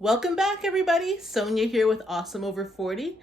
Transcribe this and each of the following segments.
Welcome back, everybody. Sonia here with Awesome Over 40,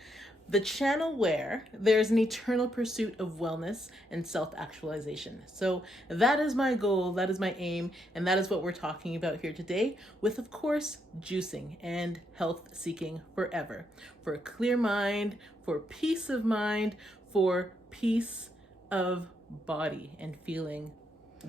the channel where there's an eternal pursuit of wellness and self-actualization. So that is my goal, that is my aim, and that is what we're talking about here today with, of course, juicing and health seeking forever. For a clear mind, for peace of mind, for peace of body and feeling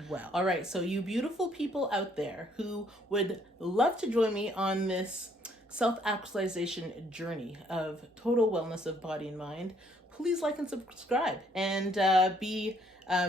well. All right, so you beautiful people out there who would love to join me on this self-actualization journey of total wellness of body and mind, please like and subscribe and be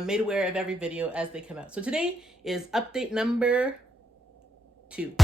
made aware of every video as they come out. So today is update number 2.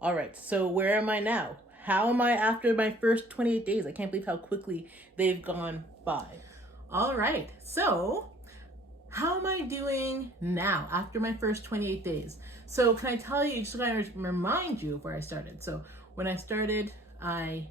All right, so where am I now? How am I after my first 28 days? I can't believe how quickly they've gone by. All right, so how am I doing now after my first 28 days? So can I tell you, just to kind of remind you of where I started. So when I started, I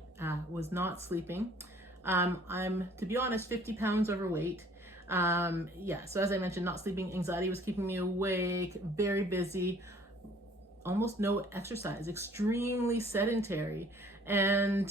was not sleeping. I'm, to be honest, 50 pounds overweight. So as I mentioned, not sleeping, anxiety was keeping me awake, very busy, almost no exercise, extremely sedentary, and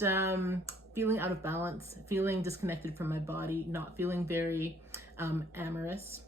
feeling out of balance, feeling disconnected from my body, not feeling very amorous.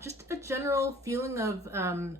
Just a general feeling of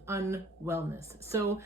unwellness. So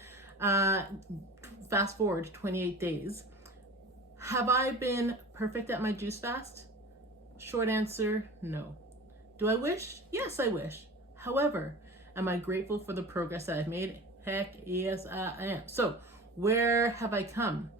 fast forward 28 days. Have I been perfect at my juice fast? Short answer, no. Do I wish? Yes, I wish. However, am I grateful for the progress that I've made? Heck yes, I am. So where have I come?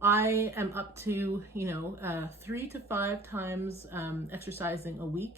I am up to, 3 to 5 times exercising a week,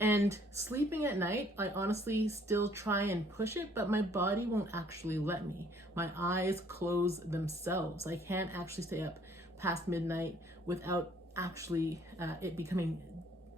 and sleeping at night. I honestly still try and push it, but my body won't actually let me. My eyes close themselves. I can't actually stay up past midnight without actually it becoming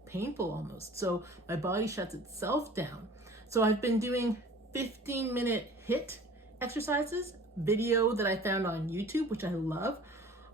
painful almost. So my body shuts itself down. So I've been doing 15-minute HIIT exercises, video that I found on YouTube, which I love.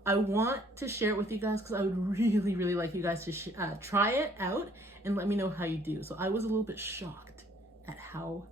I want to share it with you guys because I would really, really like you guys to try it out and let me know how you do. So I was a little bit shocked at how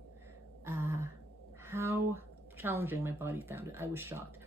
challenging my body found it. I was shocked.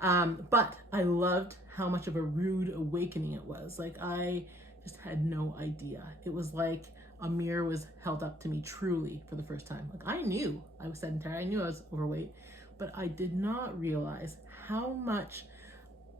But I loved how much of a rude awakening it was. Like, I just had no idea. It was like a mirror was held up to me truly for the first time. Like, I knew I was sedentary, I knew I was overweight, but I did not realize how much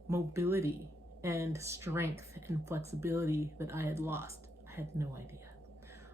mobility and strength and flexibility that I had lost. I had no idea.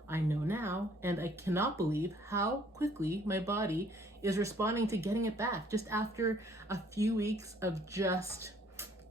I know now, and I cannot believe how quickly my body is responding to getting it back just after a few weeks of just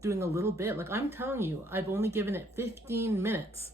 doing a little bit. Like, I'm telling you, I've only given it 15 minutes.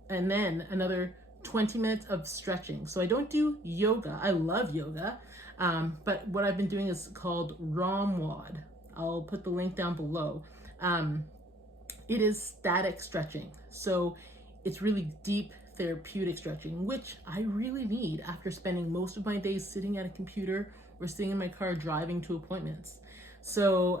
And then another 20 minutes of stretching. So I don't do yoga. I love yoga. But what I've been doing is called ROMWOD. I'll put the link down below. It is static stretching. So it's really deep therapeutic stretching, which I really need after spending most of my days sitting at a computer or sitting in my car driving to appointments. So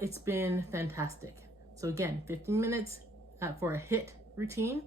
it's been fantastic. So again, 15 minutes for a HIIT routine.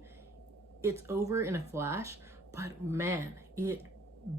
It's over in a flash, but man, it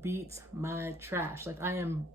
beats my trash. Like, I am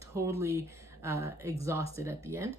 totally exhausted at the end.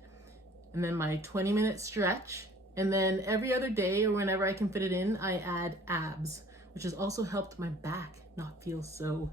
And then my 20-minute stretch. And then every other day or whenever I can fit it in, I add abs, which has also helped my back not feel so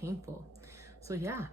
painful. So yeah,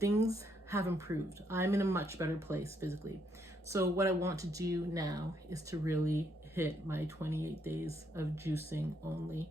things have improved. I'm in a much better place physically. So what I want to do now is to really hit my 28 days of juicing only.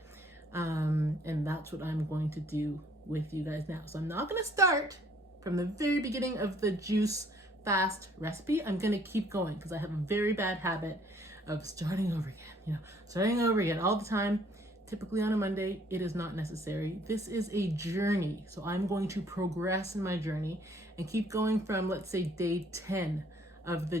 And that's what I'm going to do with you guys now. So I'm not going to start from the very beginning of the juice fast recipe. I'm going to keep going because I have a very bad habit of starting over again, starting over again all the time. Typically on a Monday, it is not necessary. This is a journey. So I'm going to progress in my journey and keep going from, let's say, day 10 of the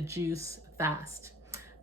juice fast.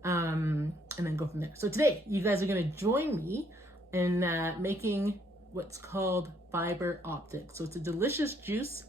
And then go from there. So today, you guys are going to join me in making what's called Fibre Optics. So it's a delicious juice,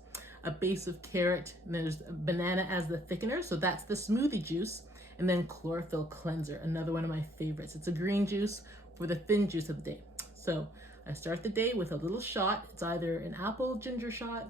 a base of carrot, and there's banana as the thickener. So that's the smoothie juice. And then chlorophyll cleanser, another one of my favorites. It's a green juice for the thin juice of the day. So I start the day with a little shot. It's either an apple ginger shot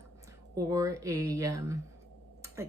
or a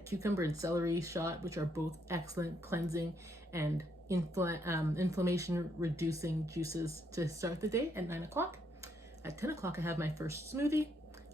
cucumber and celery shot, which are both excellent cleansing and inflammation reducing juices to start the day at 9 o'clock. At 10 o'clock, I have my first smoothie.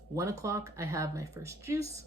1 o'clock, I have my first juice.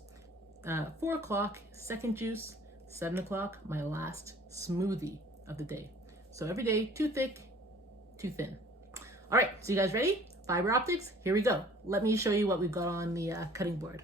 4 o'clock, second juice. 7 o'clock, my last smoothie of the day. So every day, too thick, too thin. All right, so you guys ready? Fibre Optics, here we go. Let me show you what we've got on the cutting board.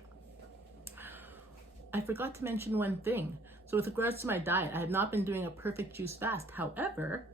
I forgot to mention one thing. So with regards to my diet, I have not been doing a perfect juice fast. However,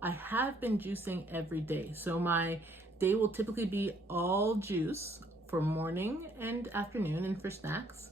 I have been juicing every day. So my day will typically be all juice for morning and afternoon and for snacks.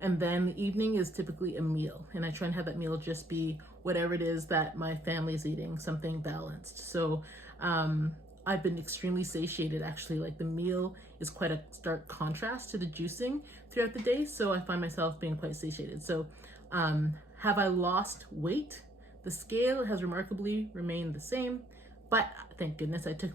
And then the evening is typically a meal. And I try and have that meal just be whatever it is that my family's eating, something balanced. So I've been extremely satiated actually. Like the meal is quite a stark contrast to the juicing throughout the day. So I find myself being quite satiated. So have I lost weight? The scale has remarkably remained the same, but thank goodness I took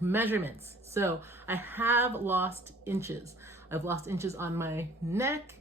measurements. So I have lost inches. I've lost inches on my neck.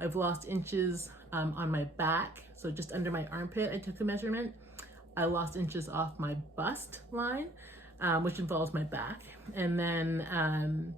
I've lost inches on my back. So just under my armpit, I took a measurement. I lost inches off my bust line, which involves my back. And then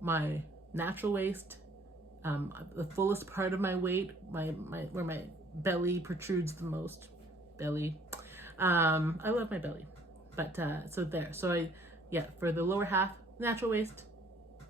my natural waist, the fullest part of my weight, where my belly protrudes the most. Belly. I love my belly. But so there. So for the lower half, natural waist,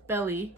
belly,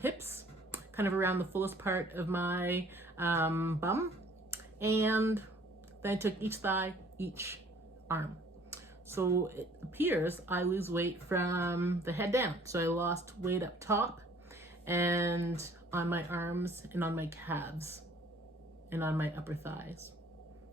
hips, kind of around the fullest part of my bum, and then I took each thigh, each arm. So it appears I lose weight from the head down. So I lost weight up top and on my arms and on my calves and on my upper thighs.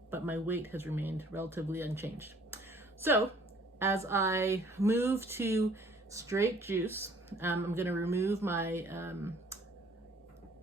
But my weight has remained relatively unchanged. So as I move to straight juice, I'm gonna remove my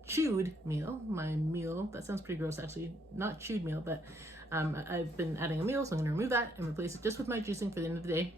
chewed meal, that sounds pretty gross actually, not chewed meal, but I've been adding a meal, so I'm gonna remove that and replace it just with my juicing for the end of the day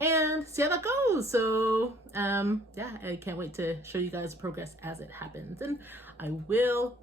and see how that goes. So I can't wait to show you guys progress as it happens, and I will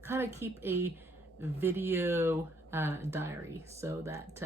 kind of keep a video diary so that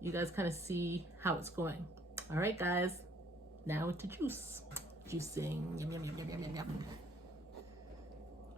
you guys kind of see how it's going. All right guys, now to juicing. Yum, yum, yum, yum, yum, yum.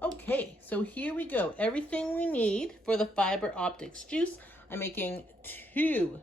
Okay, so here we go. Everything we need for the Fibre Optics juice. I'm making two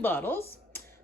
bottles.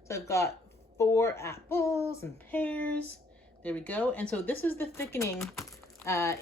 So I've got 4 apples and pears. There we go. And so this is the thickening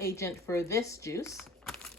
agent for this juice,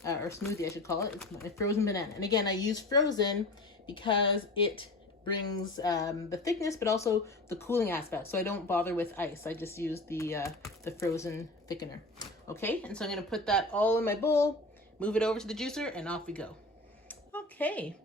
or smoothie I should call it. It's my frozen banana. And again, I use frozen because it brings the thickness, but also the cooling aspect. So I don't bother with ice. I just use the frozen thickener. Okay, and so I'm gonna put that all in my bowl, move it over to the juicer, and off we go. Okay,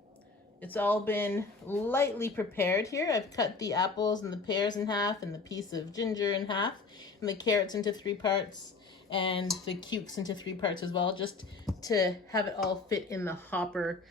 it's all been lightly prepared here. I've cut the apples and the pears in half, and the piece of ginger in half, and the carrots into 3 parts, and the cukes into 3 parts as well, just to have it all fit in the hopper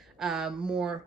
more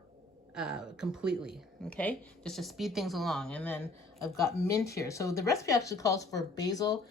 completely, okay? Just to speed things along. And then I've got mint here. So the recipe actually calls for basil.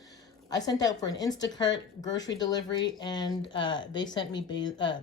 I sent out for an Instacart grocery delivery, and they sent me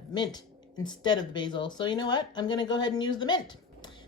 mint instead of the basil. So you know what? I'm gonna go ahead and use the mint.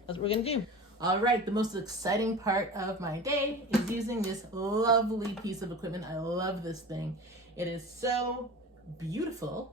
That's what we're gonna do. All right, the most exciting part of my day is using this lovely piece of equipment. I love this thing. It is so beautiful,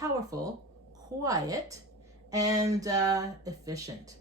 powerful, quiet, and efficient.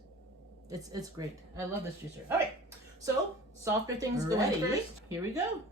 It's great. I love this juicer. All right, so softer things going first. Here we go.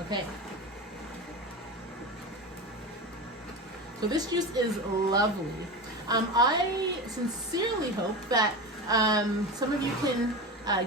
Okay. So this juice is lovely. I sincerely hope that some of you can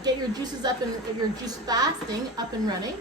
get your juices up and your juice fasting up and running,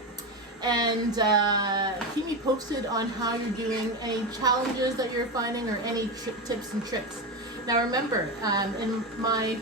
and keep me posted on how you're doing, any challenges that you're finding, or any tips and tricks. Now remember, in my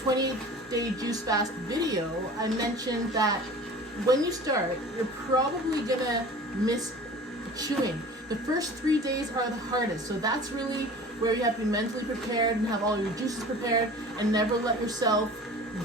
20-day juice fast video, I mentioned that when you start, you're probably gonna miss chewing. The first 3 days are the hardest, so that's really where you have to be mentally prepared and have all your juices prepared and never let yourself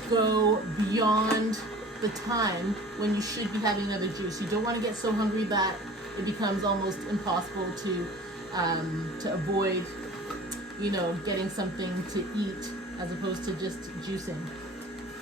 go beyond the time when you should be having another juice. You don't want to get so hungry that it becomes almost impossible to avoid, you know, getting something to eat as opposed to just juicing.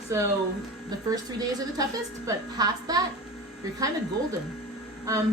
So the first 3 days are the toughest, but past that, you're kind of golden.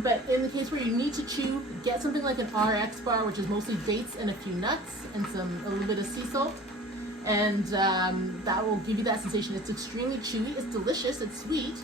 But in the case where you need to chew, get something like an RX bar, which is mostly dates and a few nuts and a little bit of sea salt. And that will give you that sensation. It's extremely chewy, it's delicious, it's sweet,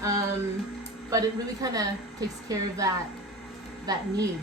but it really kind of takes care of that need.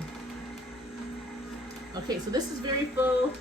Okay, so this is very full.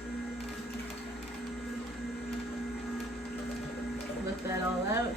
Let that all out.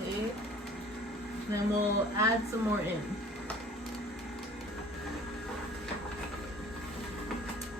Okay. Then we'll add some more in.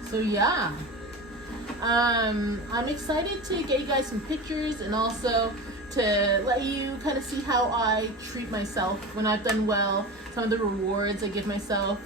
So yeah, I'm excited to get you guys some pictures and also to let you kind of see how I treat myself when I've done well. Some of the rewards I give myself: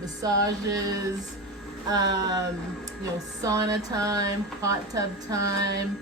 massages, you know, sauna time, hot tub time,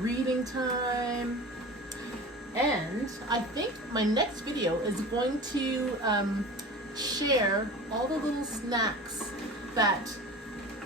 reading time. And I think my next video is going to share all the little snacks that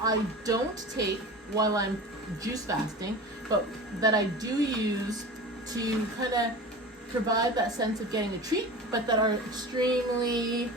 I don't take while I'm juice fasting, but that I do use to kind of provide that sense of getting a treat, but that are extremely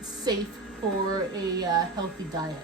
safe for a healthy diet.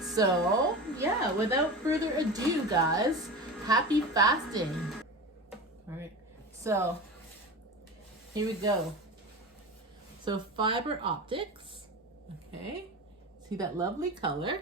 So yeah, without further ado, guys, happy fasting. All right, so here we go. So Fibre Optics, okay, see that lovely color?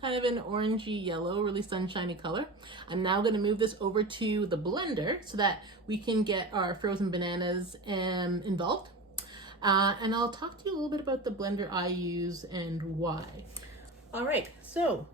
Kind of an orangey yellow, really sunshiny color. I'm now going to move this over to the blender so that we can get our frozen bananas involved. And I'll talk to you a little bit about the blender I use and why. All right, so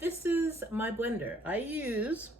this is my blender. I use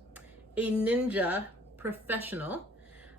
a Ninja Professional,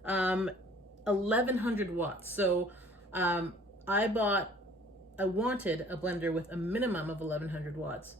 1100 watts. So I wanted a blender with a minimum of 1100 watts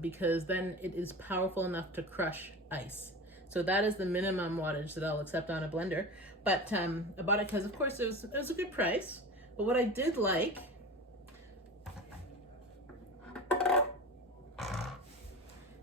because then it is powerful enough to crush ice. So that is the minimum wattage that I'll accept on a blender. But I bought it because, of course, it was a good price. But what I did like,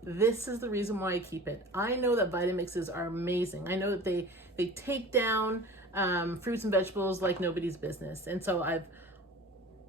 this is the reason why I keep it. I know that Vitamixes are amazing. I know that they take down fruits and vegetables like nobody's business. And so I've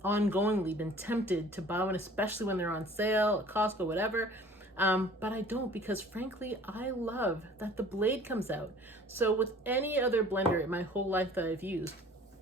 ongoingly been tempted to buy one, especially when they're on sale at Costco, whatever. But I don't, because frankly, I love that the blade comes out. So with any other blender in my whole life that I've used,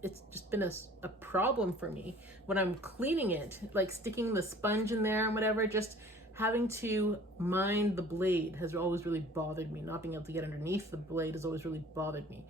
it's just been a problem for me. When I'm cleaning it, like sticking the sponge in there and whatever, just having to mind the blade has always really bothered me. Not being able to get underneath the blade has always really bothered me.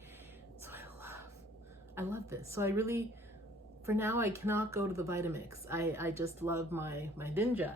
So I love this. So I really, for now, I cannot go to the Vitamix. I just love my Ninja.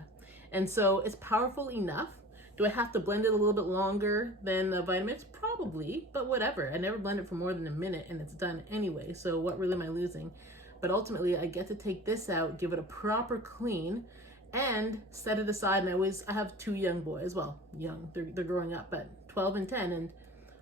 And so it's powerful enough. Do I have to blend it a little bit longer than the Vitamix? Probably, but whatever. I never blend it for more than a minute and it's done anyway. So what really am I losing? But ultimately I get to take this out, give it a proper clean, and set it aside. And I have two young boys, well, young, they're growing up, but 12 and 10.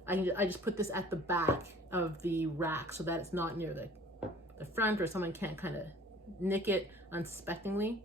And I just put this at the back of the rack so that it's not near the front, or someone can't kind of nick it unsuspectingly.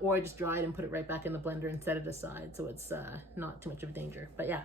Or I just dry it and put it right back in the blender and set it aside so it's not too much of a danger. But yeah,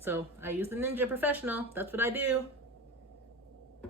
so I use the Ninja Professional. That's what I do.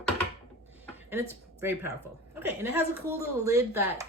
And it's very powerful. Okay, and it has a cool little lid that,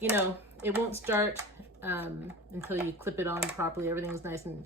you know, it won't start until you clip it on properly. Everything's nice and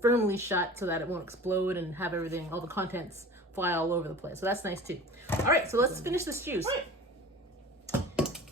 firmly shut so that it won't explode and have everything, all the contents fly all over the place. So that's nice too. All right, so let's finish this juice. All right.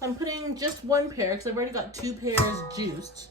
I'm putting just one pair because I've already got 2 pairs juiced.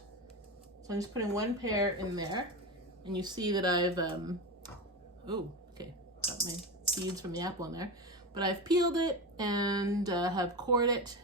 So I'm just putting 1 pair in there. And you see that I've, oh, okay, got my seeds from the apple in there. But I've peeled it and have cored it.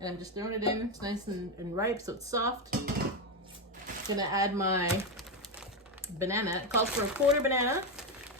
And I'm just throwing it in. It's nice and ripe, so it's soft. Gonna add my banana. It calls for a quarter banana.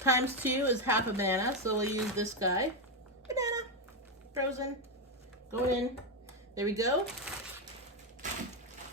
Times 2 is half a banana, so we'll use this guy. Banana, frozen, going in. There we go.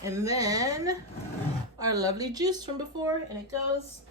And then our lovely juice from before, and it goes.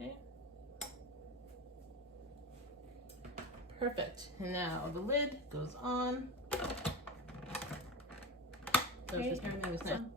Okay. Perfect. And now the lid goes on. Okay, everything was done.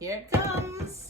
Here it comes.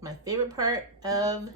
My favorite part of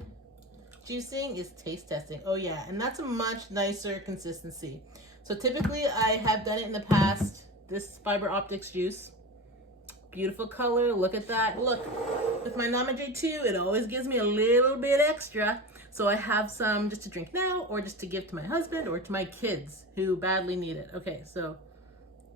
juicing is taste testing. Oh yeah, and that's a much nicer consistency. So typically I have done it in the past. This Fibre Optics juice. Beautiful color, look at that. Look, with my Nama J2, it always gives me a little bit extra. So I have some just to drink now, or just to give to my husband, or to my kids who badly need it. Okay, so,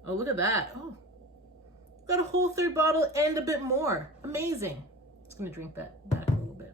oh, look at that. Oh, got a whole third bottle and a bit more. Amazing. Just gonna drink that back a little bit.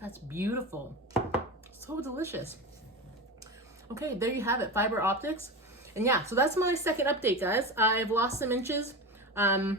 That's beautiful. So delicious. Okay, there you have it, Fibre Optics. And yeah, so that's my second update, guys. I've lost some inches. The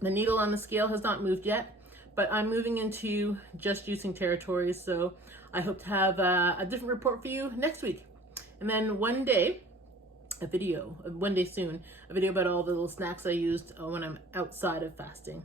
needle on the scale has not moved yet, but I'm moving into just juicing territory. So I hope to have a different report for you next week. And then one day soon, a video about all the little snacks I used when I'm outside of fasting.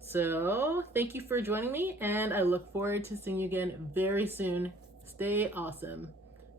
So thank you for joining me, and I look forward to seeing you again very soon. Stay awesome,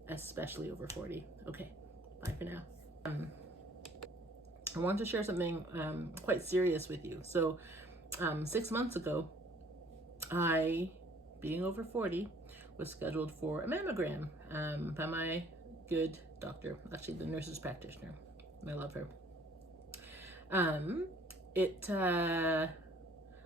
especially over 40. Okay, bye for now. I want to share something quite serious with you. So 6 months ago, I, being over 40, was scheduled for a mammogram by my good doctor, actually the nurse's practitioner. I love her.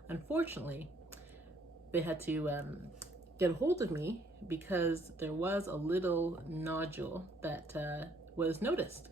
Unfortunately, they had to get a hold of me because there was a little nodule that was noticed.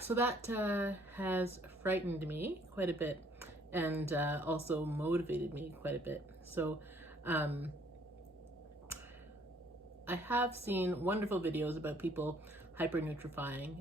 So that has frightened me quite a bit, and also motivated me quite a bit. So I have seen wonderful videos about people hypernutrifying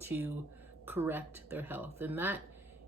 to correct their health, and that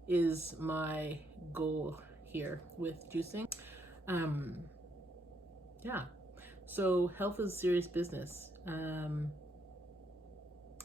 is my goal here with juicing. Yeah, so health is serious business.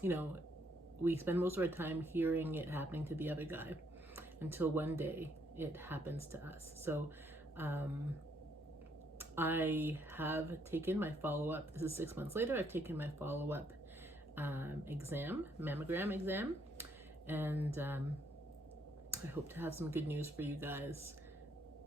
You know, we spend most of our time hearing it happening to the other guy until one day it happens to us. So I have taken my follow-up. This is 6 months later. I've taken my follow-up mammogram exam, and I hope to have some good news for you guys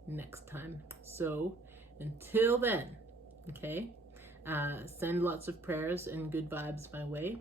next time. So until then, okay, send lots of prayers and good vibes my way.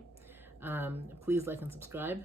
Please like and subscribe.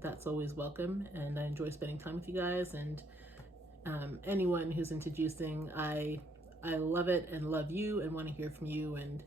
That's always welcome, and I enjoy spending time with you guys. And anyone who's into juicing, I love it and love you and want to hear from you, and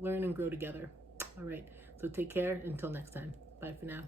learn and grow together. All right, so take care until next time. Bye for now.